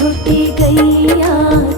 छोटी गैया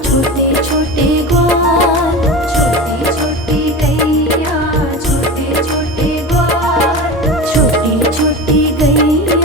छोटे छोटे ग्वाल, छोटी छोटी गैया छोटे छोटे ग्वाल, छोटी छोटी गैया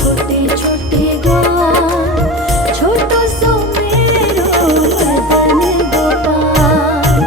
छोटे छोटे ग्वाल, छोटो सो मेरो मदन गोपाल,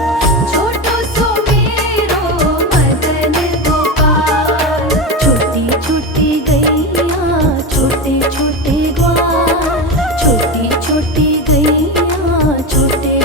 छोटो सो मेरो मदन गोपाल, छोटी छोटी गैया छोटे छोटे ग्वाल, छोटी छोटी गैया छोटे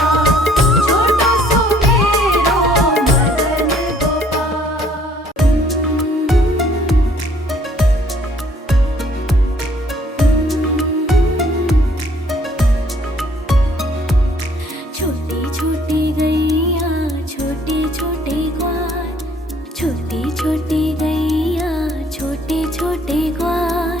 छोटी छोटी गैया छोटे छोटे ग्वाल,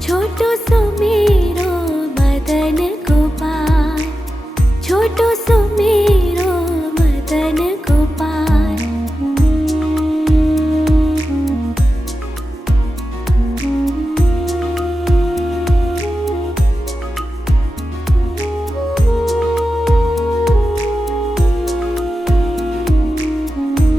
छोटो सो मेरो मदन गोपाल, छोटो सो मेरो मदन गोपाल।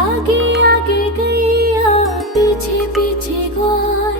आगे आगे गैया पीछे पीछे ग्वाल,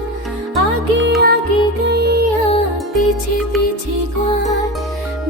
आगे आगे गैया पीछे पीछे ग्वाल,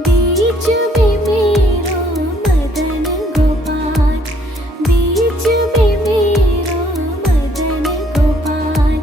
बीच में मेरो मदन गोपाल, बीच में मेरो मदन गोपाल।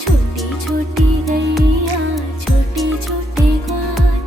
छोटी छोटी गैया छोटे छोटे ग्वाल,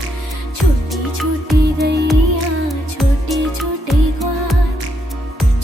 छोटी छोटी गैया छोटे छोटे ग्वाल,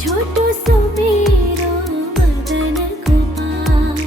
छोटो सो मेरो मदन गोपाल,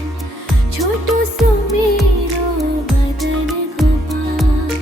छोटो सो मेरो मदन गोपाल।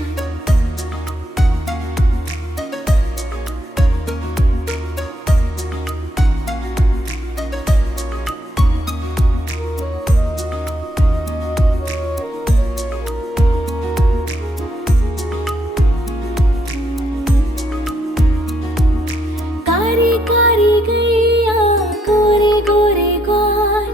कारी कारी गैया गोरे गोरे ग्वाल,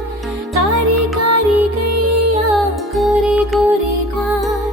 कारी कारी गैया गोरे गोरे ग्वाल,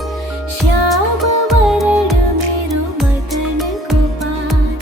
श्याम वरण मेरो मदन गोपाल,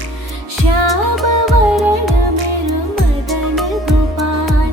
श्याम वरण मेरो मदन गोपाल।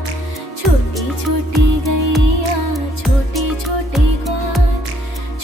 छोटी छोटी गैया छोटे छोटे ग्वाल,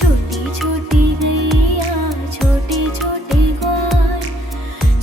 छोटी छोटी गैया छोटे छोटे ग्वाल,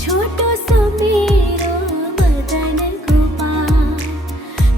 छोटो सो मेरो मदन गोपाल,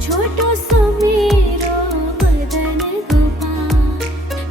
छोटो सो मेरो मदन गोपाल।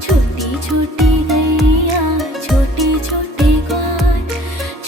छोटी छोटी गैया छोटे छोटे ग्वाल,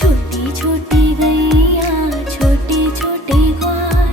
छोटी छोटी गैया छोटे छोटे ग्वाल,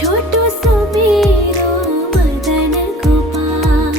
छोटो सो मेरो मदन गोपाल,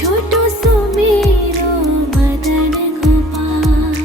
छोटो सो मेरो मदन गोपाल।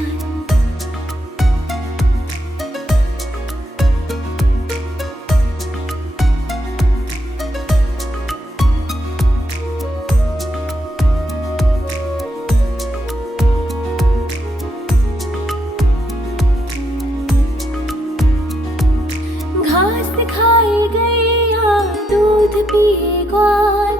घास खाए गैया दूध पिए ग्वाल,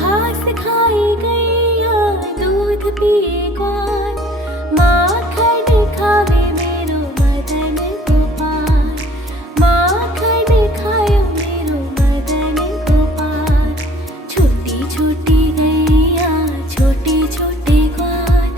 घास खाए गैया दूध पिए ग्वाल, माखन खावे मेरो मदन गोपाल, माखन खायो मेरो मदन गोपाल। छोटी छोटी गैया छोटे छोटे ग्वाल,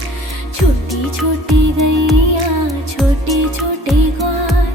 छोटी छोटी गैया छोटे छोटे ग्वाल,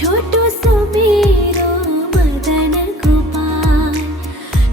छोटो सो मेरो मदन गोपाल,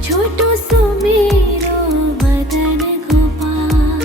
छोटो सो मेरो मदन गोपाल।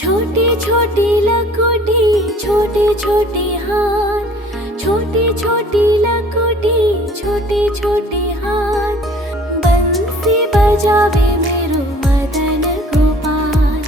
छोटी छोटी लकोटी छोटे छोटे हाथ, छोटी छोटी लकोटी छोटे छोटे हाथ, बंसी बजावे मेरो मदन गोपाल,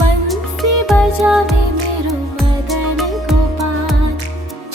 बंसी बजावे मेरो मदन गोपाल।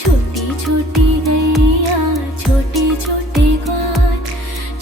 छोटी छोटी गैया छोटे छोटे ग्वाल,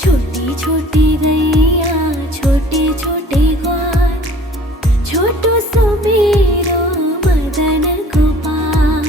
छोटी छोटी गैया छोटे छोटे ग्वाल, छोटो सो मेरो मदन गोपाल,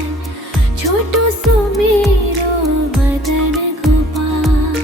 छोटो सो मेरो मदन गोपाल।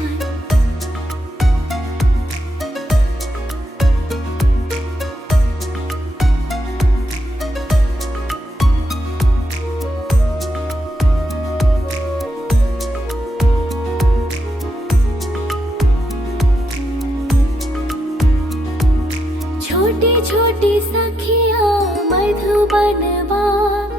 छोटी छोटी सखिया मधुबन बाग,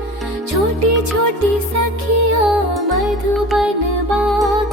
छोटी छोटी सखिया मधुबन बाग,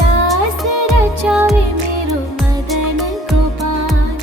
रास रचावे मेरो मदन गोपाल,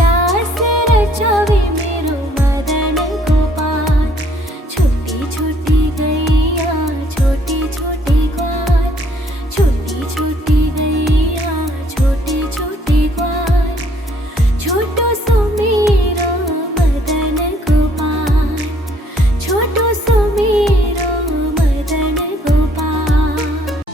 रास रचावे मेरो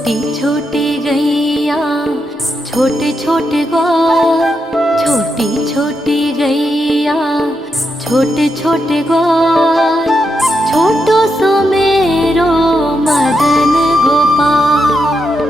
छोटी छोटी गैया छोटे छोटे ग्वाल, छोटी छोटी गैया छोटे छोटे ग्वाल, छोटो सो मेरो मदन गोपाल,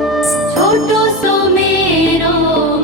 छोटो सो मेरो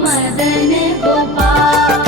मदन गोपाल।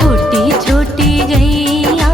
छोटी छोटी गैया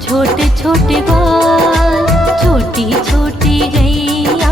छोटे छोटे ग्वाल, छोटी छोटी गैया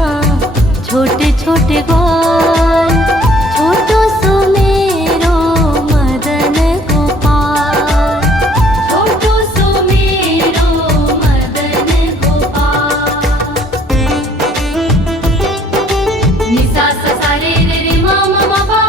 छोटे छोटे ग्वाल, छोटो सो मेरो मदन गोपाल, छोटो सो मेरो मदन गोपाल। नि सा सा सा रे रे रे मा मा मा पा,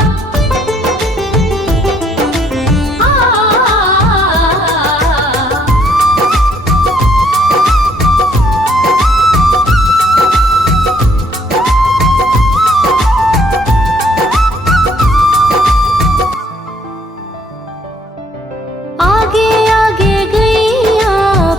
आगे आगे गैया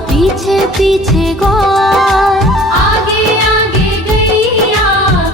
पीछे पीछे ग्वाल, आगे आगे गैया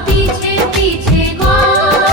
पीछे पीछे ग्वाल,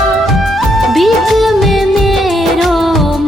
बीच में मेरो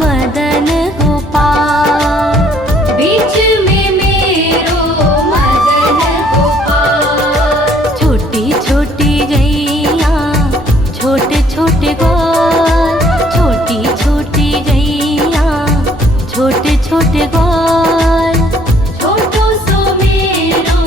मदन गोपाल, बीच में मेरो मदन गोपाल। छोटी छोटी गैया छोटे छोटे ग्वाल, छोटी छोटी गैया छोटे छोटे ग्वाल, छोटो सो मेरो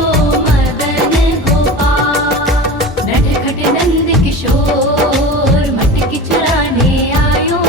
मदन गोपाल। नटखट नंद किशोर मटकी चुराने आयो,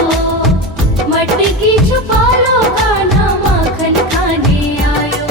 मटकी छुपा लो कान्हा माखन खाने आयो।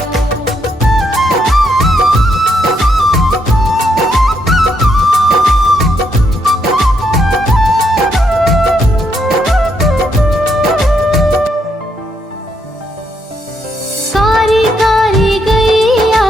कारी कारी गैया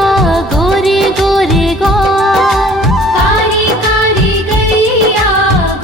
गोरे गोरे ग्वाल, कारी कारी गैया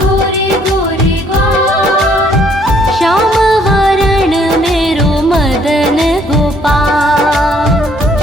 गोरे गोरे ग्वाल, श्याम वरण मेरो मदन गोपाल,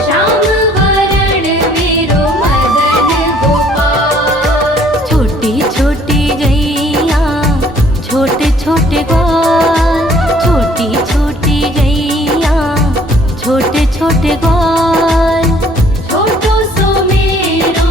श्याम वरण मेरो मदन गोपाल। छोटी छोटी गैया छोटे छोटे ग्वाल, छोटी छोटी गैया छोटे छोटे ग्वाल, छोटो सो मेरो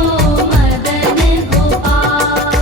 मदन गोपाल।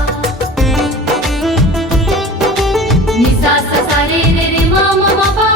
नि सा सा सा रे रे रे मा मा मा पा,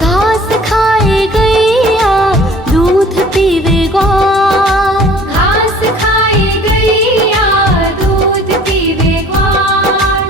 घास खाए गैया दूध पीवे ग्वाल, घास खाए गैया दूध पीवे ग्वाल,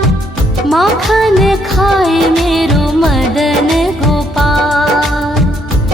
माखन खाए मेरो मदन गोपाल,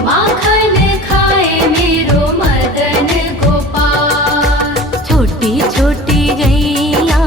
माखन खाए मेरो मदन गोपाल। छोटी छोटी गैया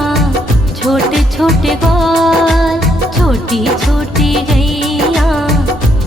छोटे छोटे ग्वाल, छोटी छोटी गैया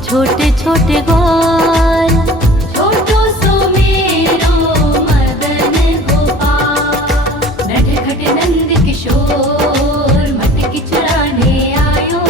छोटे छोटे ग्वाल, छोटो सो मेरो मदन गोपाल। नटखट नंद किशोर मटकी चुराने आयो,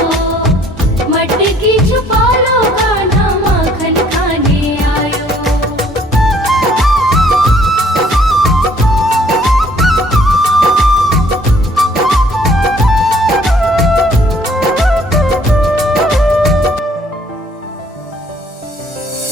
मटकी छुपा लो कान्हा माखन खाने आयो।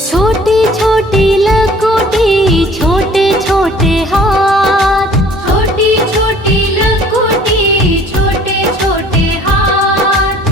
छोटी छोटी लकोटी छोटे छोटे हाथ, छोटी छोटी लकोटी छोटे छोटे हाथ,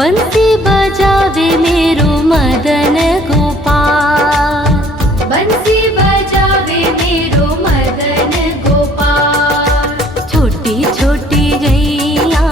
बंसी बजावे मेरो मदन गोपाल, बंसी बजावे मेरो मदन गोपाल। छोटी छोटी गैया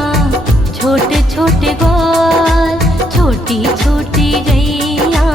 छोटे छोटे ग्वाल, छोटी छोटी गैया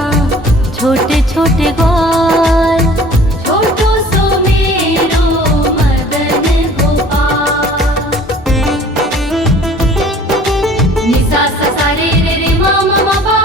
छोटे छोटे ग्वाल, छोटो सो मेरो मदन गोपाल। नि सा सा सा रे रे रे मा मा मा पा,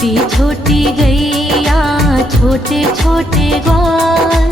छोटी छोटी गैया छोटे छोटे ग्वाल,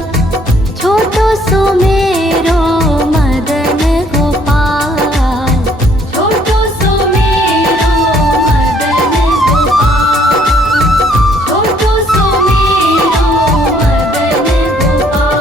छोटो सो मेरो मदन गोपाल, छोटो सो मेरो मदन गोपाल, छोटो सो मेरो मदन गोपाल।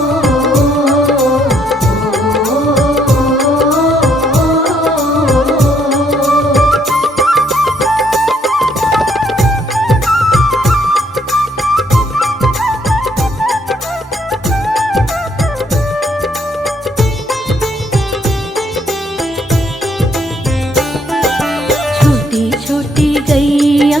छोटी गैया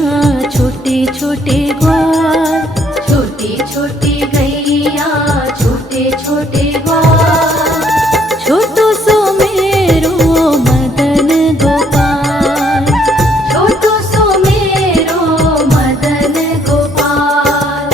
छोटे छोटे ग्वाल, छोटी छोटी गैया छोटे छोटे ग्वाल, छोटो सो मेरो मदन गोपाल, छोटो सो मेरो मदन गोपाल।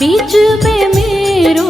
बीच में मेरो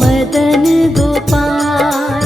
मदन गोपाल,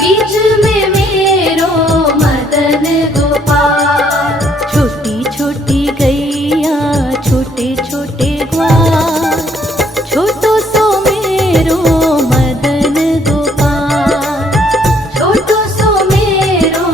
बीच में मेरो मदन गोपाल, छोटी छोटी गैया छोटे छोटे ग्वाल, छोटो सो मेरो मदन गोपाल, छोटो सो मेरो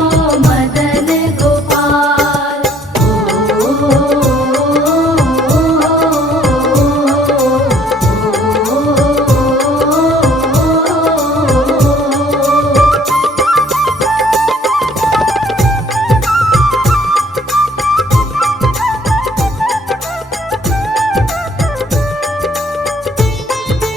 मदन गोपाल।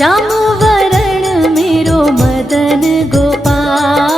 श्याम वरण मेरो मदन गोपाल,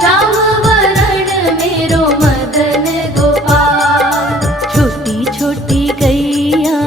श्याम वरण मेरो मदन गोपाल, छोटी छोटी गैया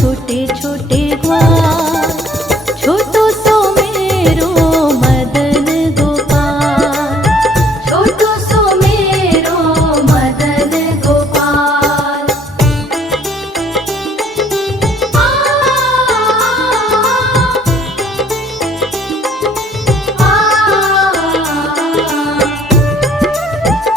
छोटे छोटे ग्वाल, छोटो सो मेरो मदन गोपाल, छोटो सो मेरो मदन गोपाल।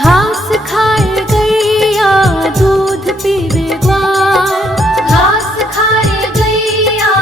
घास खाए गैया दूध पीवे ग्वाल, घास खाए गैया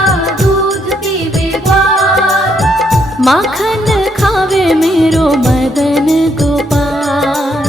दूध पीवे ग्वाल, माखन खावे मेरो मदन गोपाल,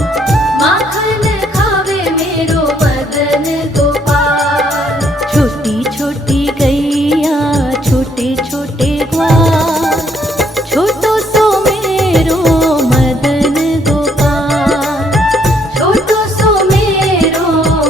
माखन खावे मेरो मदन गोपाल, छोटी छोटी गैया छोटे छोटे ग्वाल, छोटो सो मेरो मदन गोपाल, छोटो सो मेरो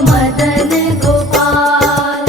मदन गोपाल।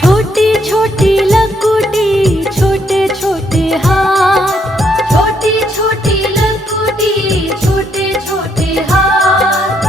छोटी छोटी लकुटी छोटे छोटे हाथ, छोटी छोटी लकुटी छोटे छोटे हाथ,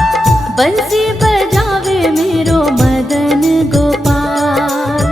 बंसी बजावे मेरो मदन गोपाल,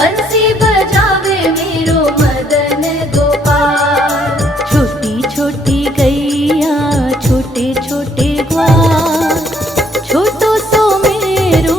बंसी बजावे मेरो मदन गोपाल, छोटी छोटी गैया छोटे छोटे ग्वाल, छोटो सो मेरो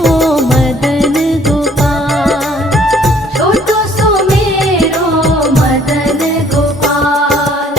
मदन गोपाल, छोटो सो मेरो मदन गोपाल।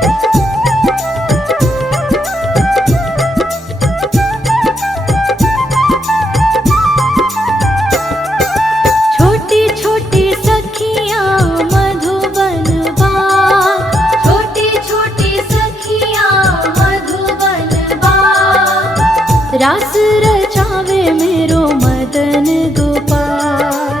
रास रचावे मेरो मदन गोपाल,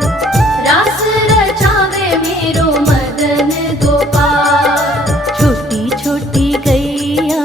रास रचावे मेरो मदन गोपाल। छोटी छोटी गैया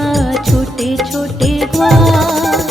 छोटे छोटे ग्वाल,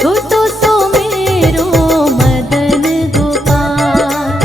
छोटो सो मेरो मदन गोपाल,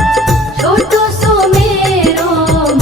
छोटो सो मेरो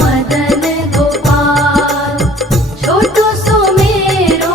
मदन गोपाल, छोटो सो मेरो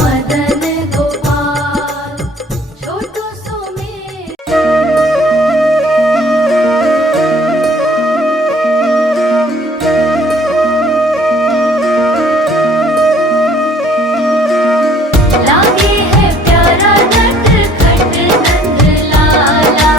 मदन गोपाल, छोटो सो मेरो। लागे है प्यारा नटखट नंद लाला,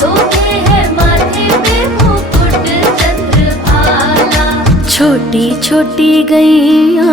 सोते है माथे पे मुकुट चंद्रभाला। छोटी छोटी गैया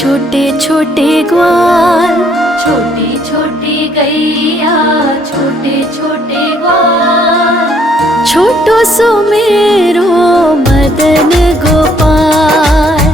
छोटे छोटे ग्वाल, छोटी छोटी गैया छोटे छोटे ग्वाल, छोटो सो मेरो मदन गोपाल,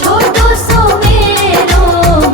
छोटो सो मेरो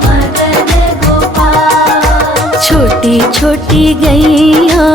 मदन गोपाल। छोटी छोटी गैया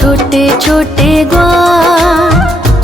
छोटे छोटे ग्वाल,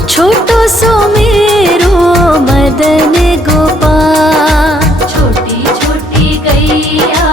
छोटो सो मेरो मदन गोपाल, छोटी छोटी गैया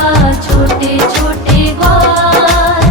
छोटे छोटे ग्वाल,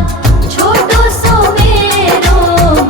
छोटो सो मेरो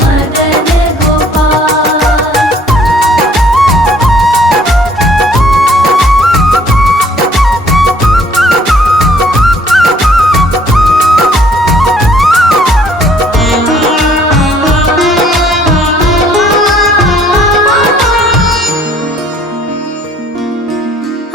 मदन गोपाल।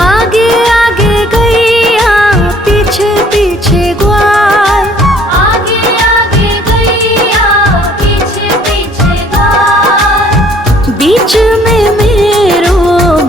आगे आगे गैया पीछे पीछे ग्वाल, आगे आगे गैया पीछे पीछे ग्वाल, बीच में मेरो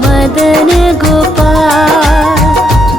मदन गोपाल,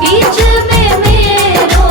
बीच में मेरो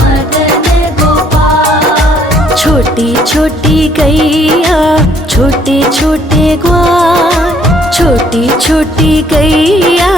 मदन गोपाल। छोटी छोटी गैया छोटे छोटे ग्वाल, छोटी छोटी गैया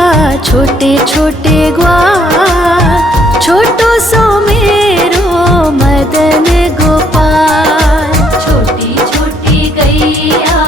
छोटे छोटे ग्वाल, छोटो सो मेरो मदन गोपाल, छोटी छोटी गैया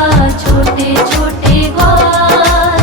छोटे छोटे ग्वाल,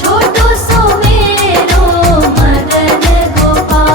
छोटो सो मेरो मदन गोपाल।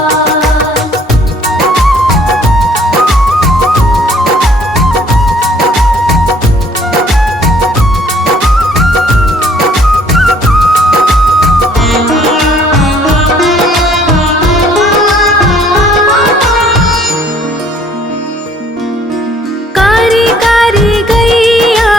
कारी कारी गैया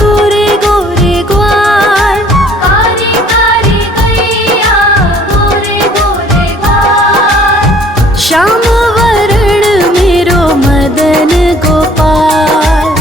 गोरे गोरे ग्वाल, कारी कारी गैया गोरे गोरे ग्वाल, श्याम वरण मेरो मदन गोपाल,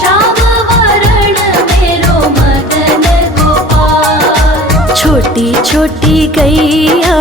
श्याम वरण मेरो मदन गोपाल। छोटी छोटी गैया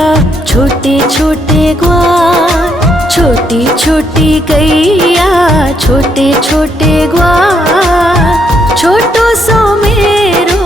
छोटे छोटे ग्वाल, छोटी छोटी गैया छोटे छोटे ग्वाल, छोटो सो मेरो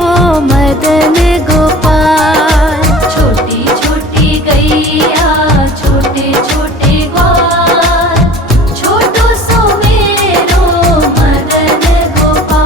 मदन गोपाल, छोटी छोटी गैया छोटे छोटे ग्वाल, छोटो सो मेरो मदन गोपाल।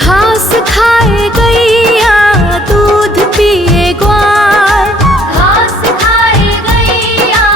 घास खाए गैया दूध पिए ग्वाल, घास खाए गैया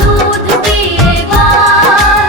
दूध पिए ग्वाल,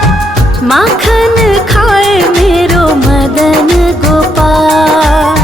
माखन खाए मेरो मदन गोपाल,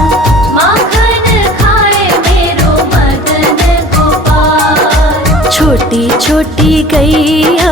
माखन खाए मेरो मदन गोपाल। छोटी छोटी गैया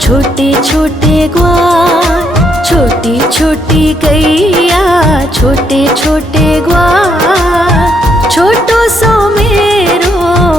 छोटे छोटे ग्वाल, छोटी छोटी गैया छोटे छोटे ग्वाल, छोटो सो मेरो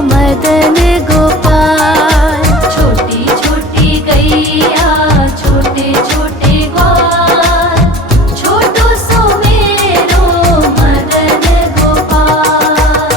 मदन गोपाल, छोटी छोटी गैया छोटे छोटे ग्वाल, छोटो सो मेरो मदन गोपाल।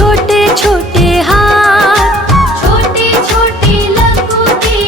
छोटे छोटे हाथ, छोटी छोटी लघुटी,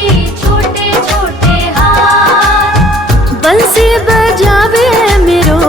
छोटे छोटे हाथ। बंसी बजावे मेरो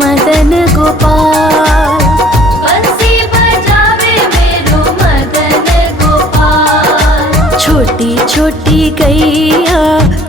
मदन गोपाल, बंसी बजावे मेरो मदन गोपाल। छोटी छोटी गैया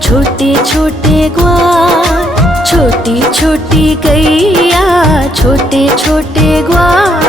छोटे छोटे ग्वाल, छोटी छोटी गैया छोटे छोटे ग्वाल।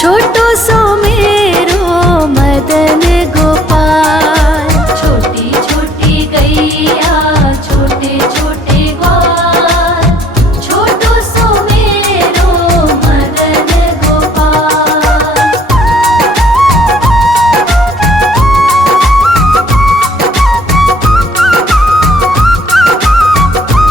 छोटो सो मेरो मदन गोपाल, छोटी छोटी गैया छोटे छोटे ग्वाल। छोटो सो मेरो मदन गोपाल।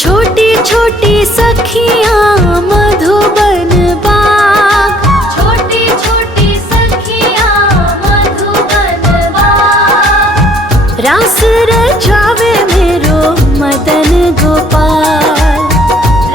छोटी छोटी सखियाँ मधुबन बाग, छोटी छोटी सखियाँ मधुबन बाग। रास रचावे मेरो मदन गोपाल,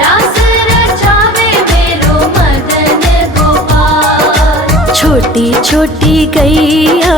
रास रचावे मेरो मदन गोपाल। छोटी छोटी गैया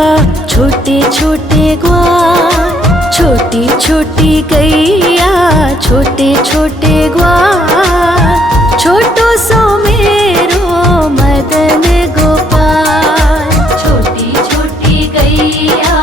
छोटे छोटे ग्वाल, छोटी छोटी गैया छोटे छोटे ग्वाल। छोटो सो मेरो मदन गोपाल, छोटी छोटी गैया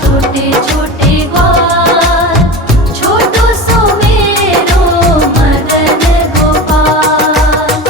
छोटे छोटे ग्वाल। छोटो सो मेरो मदन गोपाल।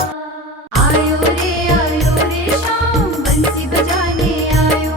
आयो रे शाम बंसी बजाने आयो।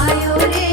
आयो रे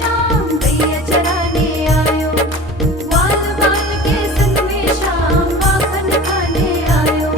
शाम गैया चराने आयो। ग्वाल बाल के संग में शाम माखन खाने आयो।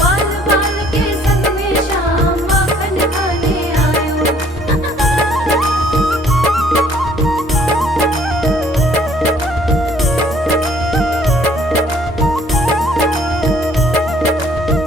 ग्वाल बाल के संग में शाम माखन खाने आयो।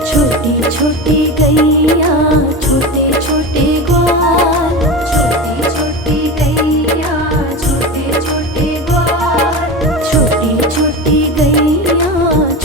छोटी छोटी गैया छोटे छोटे ग्वाल, छोटी छोटी गैया छोटे छोटे ग्वाल। छोटी छोटी गैया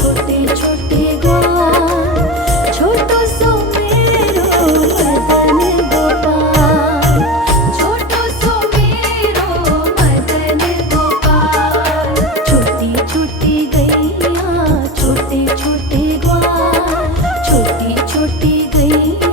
छोटे छोटे ग्वाल। छोटो सो मेरो मदन गोपाल, छोटो सो मेरो मदन गोपाल। छोटी छोटी गैया छोटे छोटे ग्वाल, छोटी छोटी गैया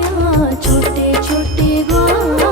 छोटे छोटे ग्वाल।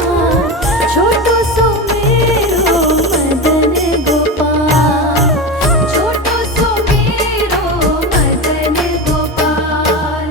छोटो सो मेरो मदन गोपाल, छोटो सो मेरो मदन गोपाल।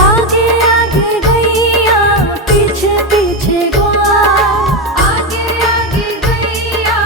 आगे आगे गैया पीछे पीछे ग्वाल, आगे आगे गैया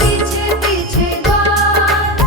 पीछे पीछे ग्वाल।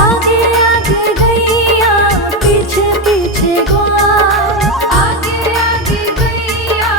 आगे आगे गैया पीछे पीछे ग्वाल। आगे आगे गैया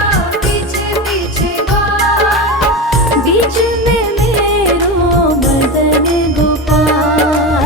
पीछे पीछे ग्वाल। बीच में मेरो मदन गोपाल,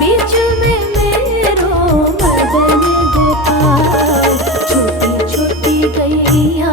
बीच में मेरो मदन गोपाल। छोटी छोटी गैया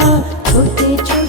छोटे छोटे